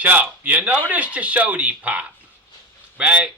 So, you notice the sody pop, right?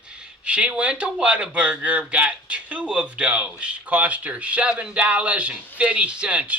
She went to Whataburger, got two of those. Cost her $7.50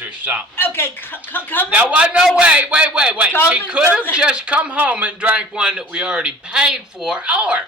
or something. Okay, come Now, on. what? No, wait. Come She and could go. have just come home and drank one that we already paid for, or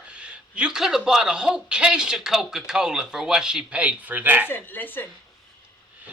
you could have bought a whole case of Coca-Cola for what she paid for that. Listen.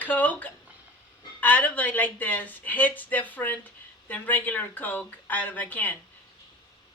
Coke out of a like this hits different than regular Coke out of a can.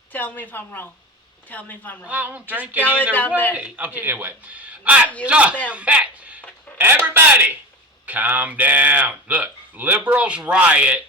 Tell me if I'm wrong. Tell me if I'm wrong. Well, I don't Just drink it tell either down way. there. Okay, You- anyway. you So, them. everybody, calm down. Look, liberals riot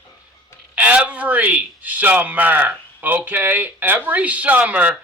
every summer, okay? Every summer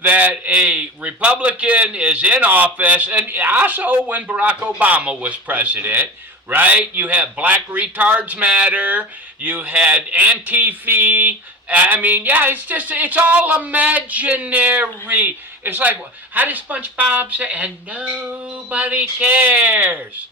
that a Republican is in office, and also when Barack Obama was president, right? You have Black Retards Matter, you had Antifa. I mean, yeah, it's all imaginary. It's like, how does SpongeBob say? And nobody cares.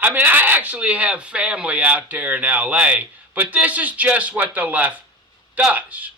I mean, I actually have family out there in LA, but this is just what the left does.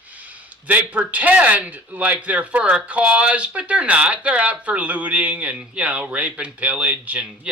They pretend like they're for a cause, but they're not. They're out for looting and, rape and pillage and,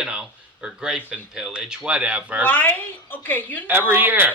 or grape and pillage, whatever. Why? Okay, Every year.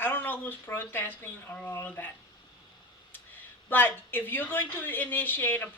I don't know who's protesting or all of that. But if you're going to initiate a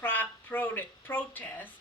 protest,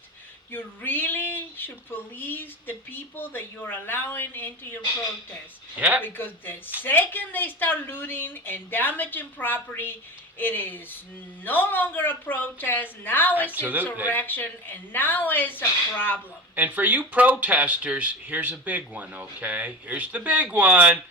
you really should police the people that you're allowing into your protest. Yeah. Because the second they start looting and damaging property, it is no longer a protest. Now it's Absolutely. insurrection, and now it's a problem. And for you protesters, here's a big one, okay? Here's the big one.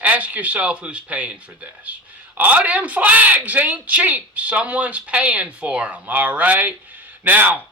Ask yourself who's paying for this. All them flags ain't cheap. Someone's paying for them, all right? Now,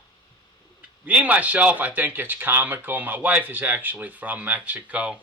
me, myself, I think it's comical. My wife is actually from Mexico.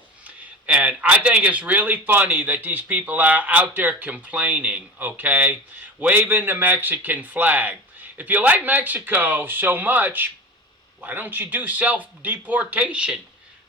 And I think it's really funny that these people are out there complaining, okay? Waving the Mexican flag. If you like Mexico so much, why don't you do self-deportation?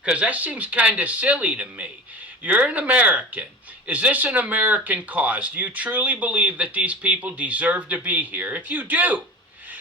Because that seems kind of silly to me. You're an American. Is this an American cause? Do you truly believe that these people deserve to be here? If you do,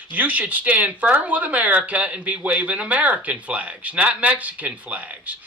you should stand firm with America and be waving American flags, not Mexican flags.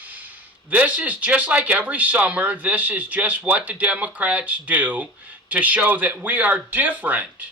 This is just like every summer. This is just what the Democrats do to show that we are different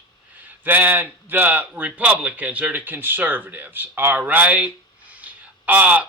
than the Republicans or the conservatives, all right?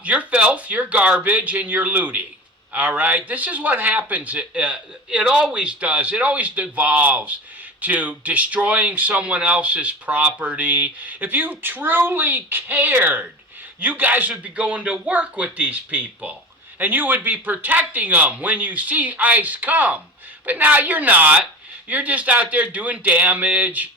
You're filth, you're garbage, and you're looting. All right, this is what happens. It always does. It always devolves to destroying someone else's property. If you truly cared, you guys would be going to work with these people, and you would be protecting them when you see ICE come. But now you're not. You're just out there doing damage.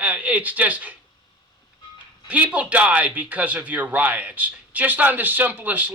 It's just people die because of your riots. Just on the simplest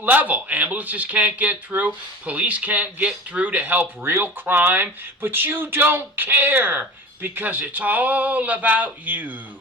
level. Ambulances can't get through. Police can't get through to help real crime. But you don't care because it's all about you.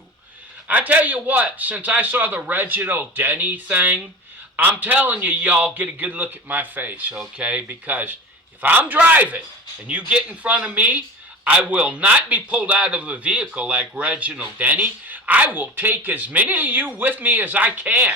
I tell you what, since I saw the Reginald Denny thing, I'm telling you, y'all, get a good look at my face, okay? Because if I'm driving and you get in front of me, I will not be pulled out of a vehicle like Reginald Denny. I will take as many of you with me as I can.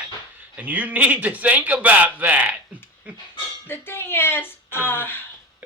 And you need to think about that. The thing is,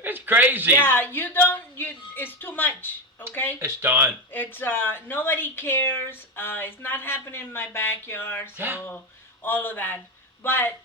it's crazy. yeah, it's too much, okay? It's done. It's, nobody cares. It's not happening in my backyard, so all of that. But,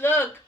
look,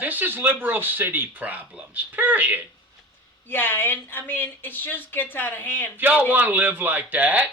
this is liberal city problems, period. yeah, and, I mean, it just gets out of hand. If y'all want to live like that,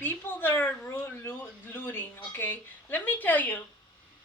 people that are looting, okay? Let me tell you,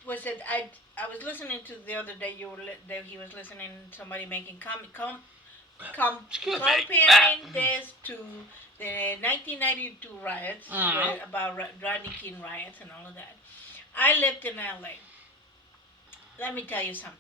I was listening to the other day. He was listening to somebody making comparing this to the 1992 riots, about Rodney King riots and all of that. I lived in LA. Let me tell you something.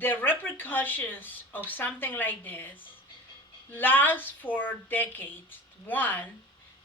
The repercussions of something like this last for decades. One.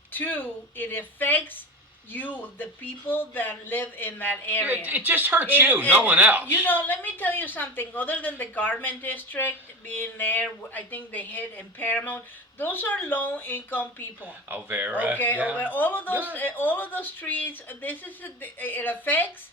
Two, it affects you, the people that live in that area. It just hurts you, no one else. You know, let me tell you something. Other than the garment district being there, I think they hit in Paramount. Those are low-income people. Alvera, Okay, yeah. all of those trees. It affects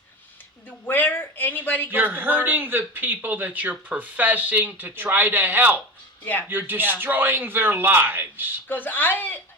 where anybody goes. You're to hurting the people that you're professing to try to help. Yeah. You're destroying their lives. Because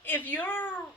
if you're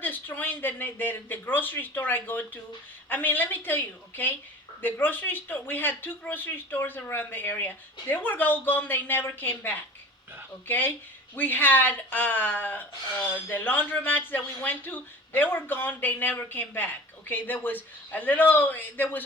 destroying the grocery store I go to, I mean, let me tell you, okay? The grocery store, we had 2 grocery stores around the area. They were all gone. They never came back. Okay? We had the laundromats that we went to. They were gone. They never came back. Okay? There was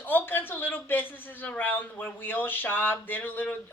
all kinds of little businesses around where we all shopped, did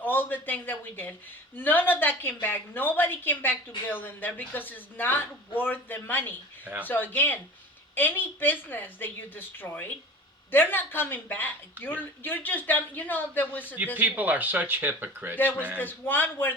all the things that we did. None of that came back. Nobody came back to build in there because it's not worth the money. Yeah. So again, any business that you destroyed, they're not coming back. You're just you know, there was You people are such hypocrites. There was man. this one where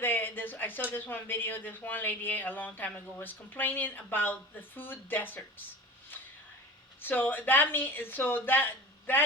I saw this one video. This one lady a long time ago was complaining about the food deserts. So that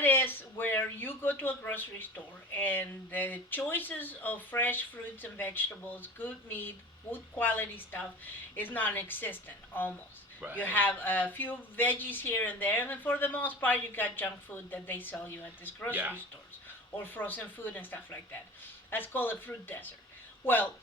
is where you go to a grocery store and the choices of fresh fruits and vegetables, good meat, good quality stuff is non-existent almost. Right. You have a few veggies here and there, and for the most part, you got junk food that they sell you at these grocery stores, or frozen food and stuff like that. That's called a fruit desert. Well,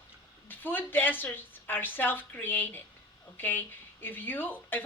food deserts are self-created. Okay, if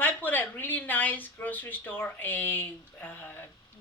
I put a really nice grocery store,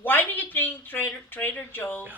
why do you think Trader Joe's?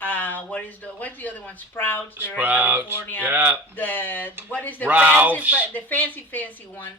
What's the other one? Sprouts. They're in California. Yeah. What is the Ralph's. fancy one?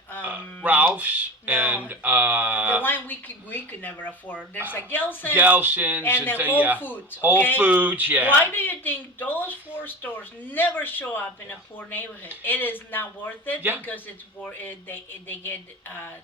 Ralph's no, and the one we could never afford. There's a Gelson's and the thing, Whole Foods. Okay? Whole Foods, yeah. Why do you think those 4 stores never show up in a poor neighborhood? It is not worth it because they get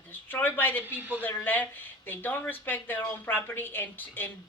destroyed by the people that are there. They don't respect their own property, and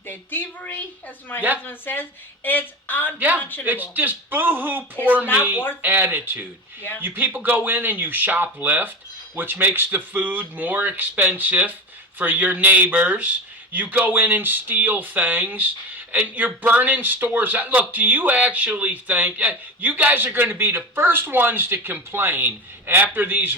the thievery, as my husband says, it's unconscionable. It's just boo-hoo, poor me attitude. Yeah. You people go in and you shoplift, which makes the food more expensive for your neighbors. You go in and steal things, and you're burning stores out. Look, do you actually think you guys are going to be the first ones to complain after these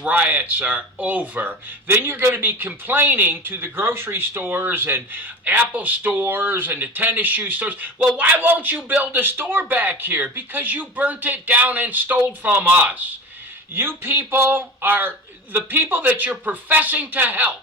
riots are over? Then you're going to be complaining to the grocery stores and Apple stores and the tennis shoe stores. Well, why won't you build a store back here? Because you burnt it down and stole from us. You people are the people that you're professing to help.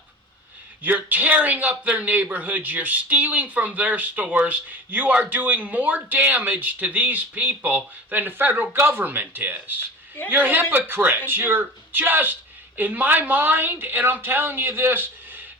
You're tearing up their neighborhoods. You're stealing from their stores. You are doing more damage to these people than the federal government is. Yeah, you're hypocrites. You're just, in my mind, and I'm telling you this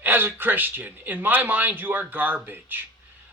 as a Christian, in my mind, you are garbage.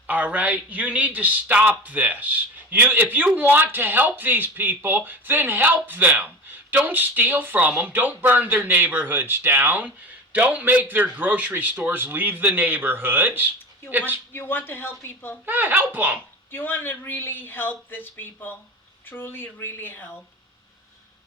All right? You need to stop this. If you want to help these people, then help them. Don't steal from them. Don't burn their neighborhoods down. Don't make their grocery stores leave the neighborhoods. You want to help people? Yeah, help them. Do you want to really help these people? Truly, really help?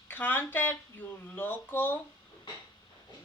Contact your local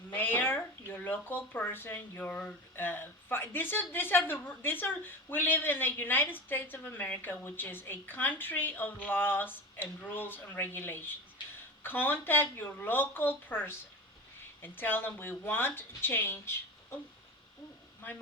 mayor, your local person, we live in the United States of America, which is a country of laws and rules and regulations. Contact your local person and tell them we want change. My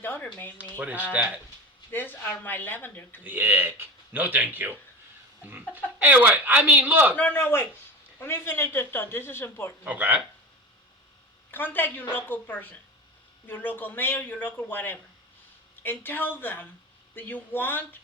daughter made me. What is that? These are my lavender cookies. Yuck. No, thank you. Anyway, I mean, look. No, wait. Let me finish this thought. This is important. Okay. Contact your local person, your local mayor, your local whatever, and tell them that you want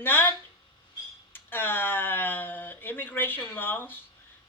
not immigration laws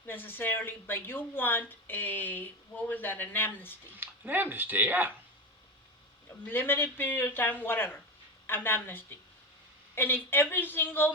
necessarily, but you want an amnesty. An amnesty, yeah. Limited period of time, whatever. An amnesty. And if every single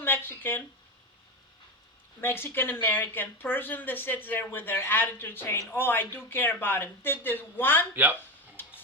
Mexican-American person that sits there with their attitude saying, oh, I do care about him, did this one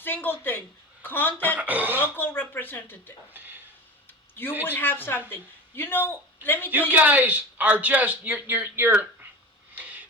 single thing, contact your local representative, you would have something. You know, let me tell you. You guys are just,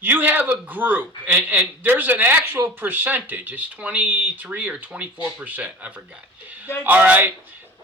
you have a group, and there's an actual percentage. It's 23 or 24%. I forgot. All right,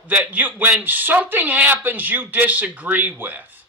that when something happens you disagree with,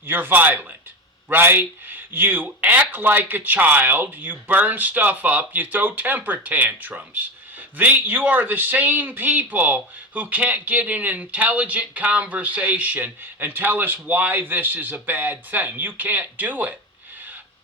you're violent, right? You act like a child. You burn stuff up. You throw temper tantrums. You are the same people who can't get in an intelligent conversation and tell us why this is a bad thing. You can't do it.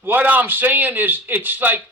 What I'm saying is, it's like,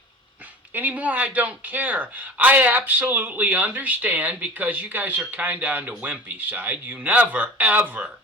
anymore I don't care. I absolutely understand, because you guys are kind of on the wimpy side. You never, ever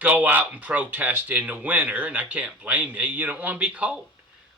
go out and protest in the winter, and I can't blame you. You don't want to be cold.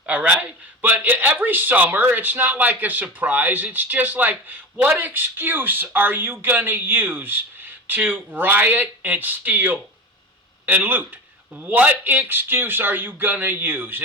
All right? But every summer, it's not like a surprise. It's just like, what excuse are you going to use to riot and steal and loot? What excuse are you going to use?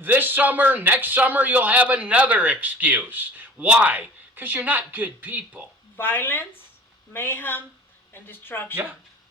This summer, next summer, you'll have another excuse. Why? Because you're not good people. Violence, mayhem, and destruction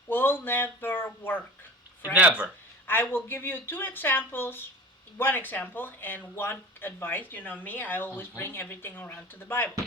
will never work. Friends. Never. I will give you two examples. One example and one advice. You know me, I always bring everything around to the Bible.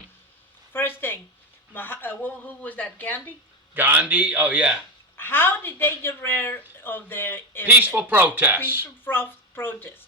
First thing, who was that, Gandhi? Gandhi, oh yeah. How did they get rid of the peaceful protest? Peaceful protest.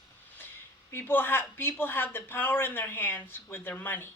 People have the power in their hands with their money.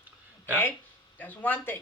Okay, that's one thing.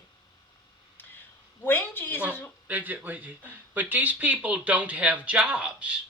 When Jesus, but these people don't have jobs.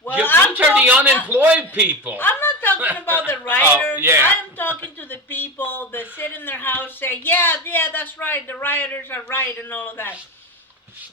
Well, these are the unemployed people. I'm not talking about the rioters. Oh, yeah. I'm talking to the people that sit in their house, say, yeah, that's right, the rioters are right and all of that.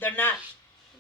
They're not.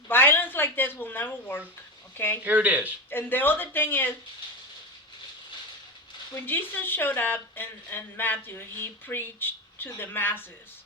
Violence like this will never work, okay? Here it is. And the other thing is, when Jesus showed up in Matthew, he preached to the masses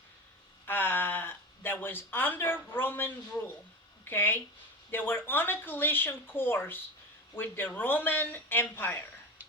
that was under Roman rule, okay? They were on a collision course with the Roman Empire,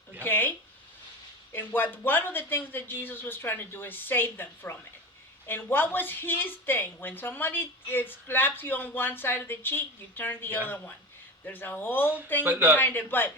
okay? Yep. And one of the things that Jesus was trying to do is save them from it. And what was his thing? When somebody slaps you on one side of the cheek, you turn the other one. There's a whole thing behind it. But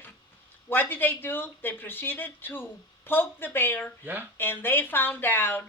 what did they do? They proceeded to poke the bear, and they found out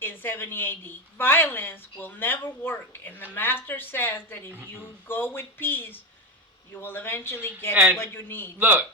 in 70 AD. Violence will never work. And the Master says that if you go with peace, you will eventually get what you need. Look,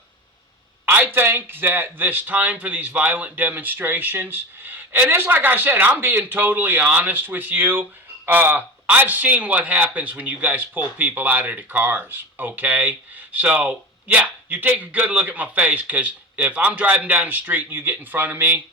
I think that this time for these violent demonstrations, and it's like I said, I'm being totally honest with you. I've seen what happens when you guys pull people out of the cars, okay? So, yeah, you take a good look at my face, because if I'm driving down the street and you get in front of me,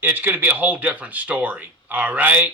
it's going to be a whole different story, all right?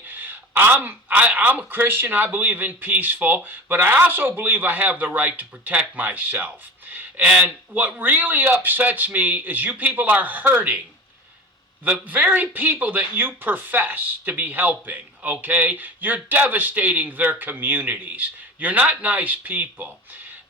I'm a Christian. I believe in peaceful, but I also believe I have the right to protect myself. And what really upsets me is you people are hurting the very people that you profess to be helping, okay? You're devastating their communities. You're not nice people.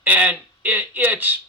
And it's,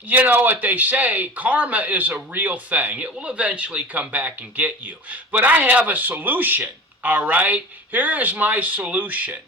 you know what they say, karma is a real thing. It will eventually come back and get you. But I have a solution, all right? Here is my solution.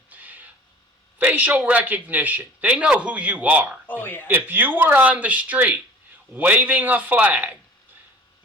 Facial recognition. They know who you are. Oh, yeah. If you were on the street waving a flag,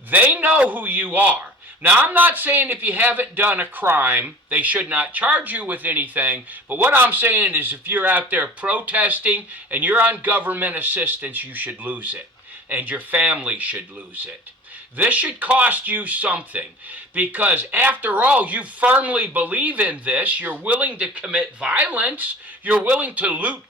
they know who you are. Now, I'm not saying if you haven't done a crime, they should not charge you with anything. But what I'm saying is if you're out there protesting and you're on government assistance, you should lose it. And your family should lose it. This should cost you something, because after all, you firmly believe in this. You're willing to commit violence. You're willing to loot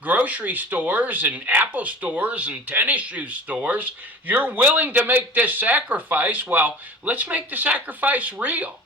grocery stores and Apple stores and tennis shoe stores. You're willing to make this sacrifice. Well, let's make the sacrifice real.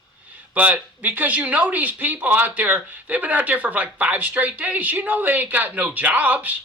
But because you know these people out there, they've been out there for like 5 straight days. You know they ain't got no jobs.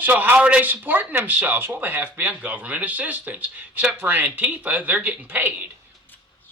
So how are they supporting themselves? Well, they have to be on government assistance. Except for Antifa, they're getting paid.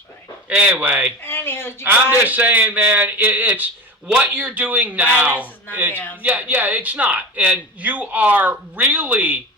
That's right. Anyway, I'm just saying, man, it's what you're doing now. Violence is not the answer. Yeah, it's not. And you are really,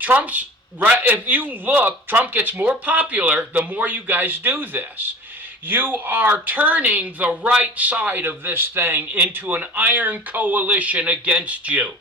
if you look, Trump gets more popular the more you guys do this. You are turning the right side of this thing into an iron coalition against you.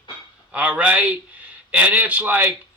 All right? And it's like,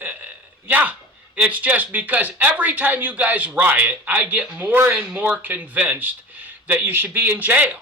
It's just because every time you guys riot, I get more and more convinced that you should be in jail.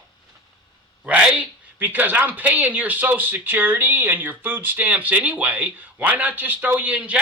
Right? Because I'm paying your Social Security and your food stamps anyway. Why not just throw you in jail?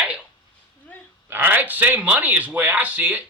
Yeah. All right? Same money is the way I see it.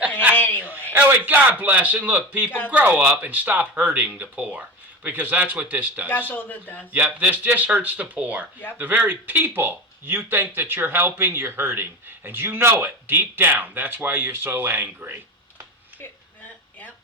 Anyway, God bless. And look, people, God grow bless. up and stop hurting the poor. Because that's what this does. That's all that does. Yep, this just hurts the poor. Yep. The very people you think that you're helping, you're hurting. And you know it deep down. That's why you're so angry. Yep,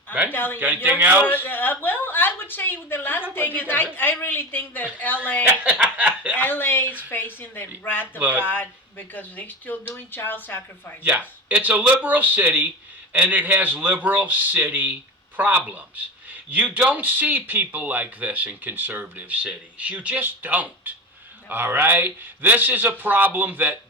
Okay. I'm telling Got you. anything else? Well, I would say the last thing is I really think that LA is facing the wrath of Look. God because they're still doing child sacrifices. Yeah, it's a liberal city, and it has liberal city problems. You don't see people like this in conservative cities. You just don't. No. All right? This is a problem that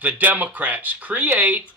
the Democrats create,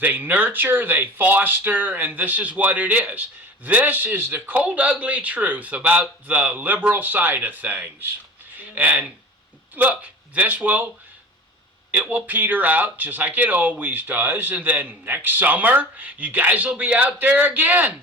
they nurture, they foster, and this is what it is. This is the cold, ugly truth about the liberal side of things. And look, it will peter out just like it always does, and then next summer, you guys will be out there again.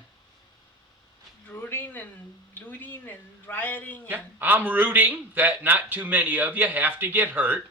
Rooting and looting and rioting. Yeah, And I'm rooting that not too many of you have to get hurt,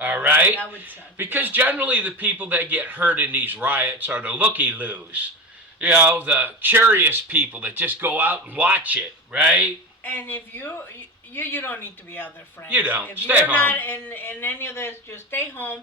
all right? that would suck. Because generally the people that get hurt in these riots are the looky-loos. You know, the curious people that just go out and watch it, right? And if you don't need to be out there, friends. You don't. If Stay you're home. not in any of this, just stay home.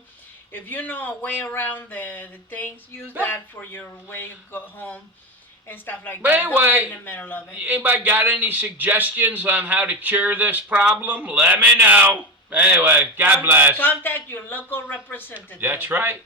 If you know a way around the things, use that for your way to go home and stuff like But that. Don't anyway, get in the middle of it. Anybody got any suggestions on how to cure this problem? Let me know. Anyway, God bless. Contact your local representative. That's right.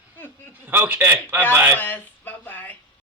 Okay, God bye-bye. bless. Bye-bye.